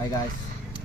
Hi guys,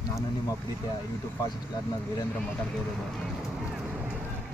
ನಾನು ನಿಮ್ಮ ಪ್ರೀತಿಯ ಯೂಟ್ಯೂಬ್ ಫಾಸ್ಟ್ ಲರ್ನರ್ ವೀರೇಂದ್ರ ಮಾತಾಡ್ತಾ ಇರೋದು.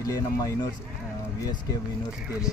ಇಲ್ಲಿ ನಮ್ಮ VSK ಯೂನಿವರ್ಸಿಟಿಯಲ್ಲಿ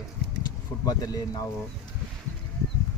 ಫುಟ್ಪಾತಲ್ಲಿ ನಾವು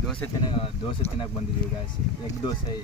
ದೋಸೆ ತಿನ್ನೋಕ್ಕೆ ಬಂದಿದ್ದೀವಿ ಗಾಯ್ಸ್. ಎಗ್ ದೋಸೆ,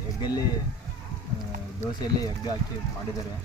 ದೋಸೆಯಲ್ಲಿ ಎಗ್ ಹಾಕಿ ಮಾಡಿದ್ದಾರೆ.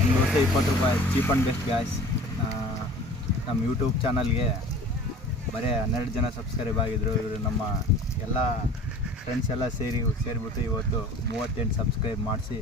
ಒಂದು ದೋಸೆ 20 ರೂಪಾಯಿ, ಚೀಪ್ ಆ್ಯಂಡ್ ಬೆಸ್ಟ್ ಗಾಯ್ಸ್. ನಮ್ಮ ಯೂಟ್ಯೂಬ್ ಚಾನಲ್ಗೆ ಬರೀ 12 ಜನ ಸಬ್ಸ್ಕ್ರೈಬ್ ಆಗಿದ್ದರು. ಇವರು ನಮ್ಮ ಎಲ್ಲ ಫ್ರೆಂಡ್ಸ್ ಎಲ್ಲ ಸೇರಿಬಿಟ್ಟು ಇವತ್ತು 38 ಸಬ್ಸ್ಕ್ರೈಬ್ ಮಾಡಿಸಿ,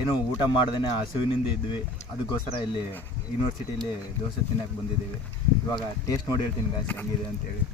ಏನೂ ಊಟ ಮಾಡ್ದೇ ಹಸುವಿನಿಂದ ಇದ್ವಿ. ಅದಕ್ಕೋಸ್ಕರ ಇಲ್ಲಿ ಯೂನಿವರ್ಸಿಟಿಯಲ್ಲಿ ದೋಸೆ ತಿನ್ನೋಕ್ಕೆ ಬಂದಿದ್ದೀವಿ. ಇವಾಗ ಟೇಸ್ಟ್ ನೋಡಿ ಹೇಳ್ತೀನಿ ಗಾಯ್ಸ್ ಹೆಂಗಿದೆ ಅಂತೇಳಿ.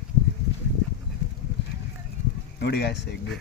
ನೋಡಿ ಗಾಯ್ಸ್, ಎಗ್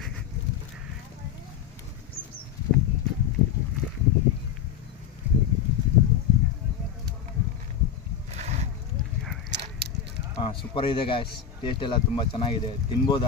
ಸೂಪರ್ ಇದೆ ಗಾಯ್ಸ್. ಟೇಸ್ಟ್ ಎಲ್ಲ ತುಂಬ ಚೆನ್ನಾಗಿದೆ, ತಿನ್ಬೋದು.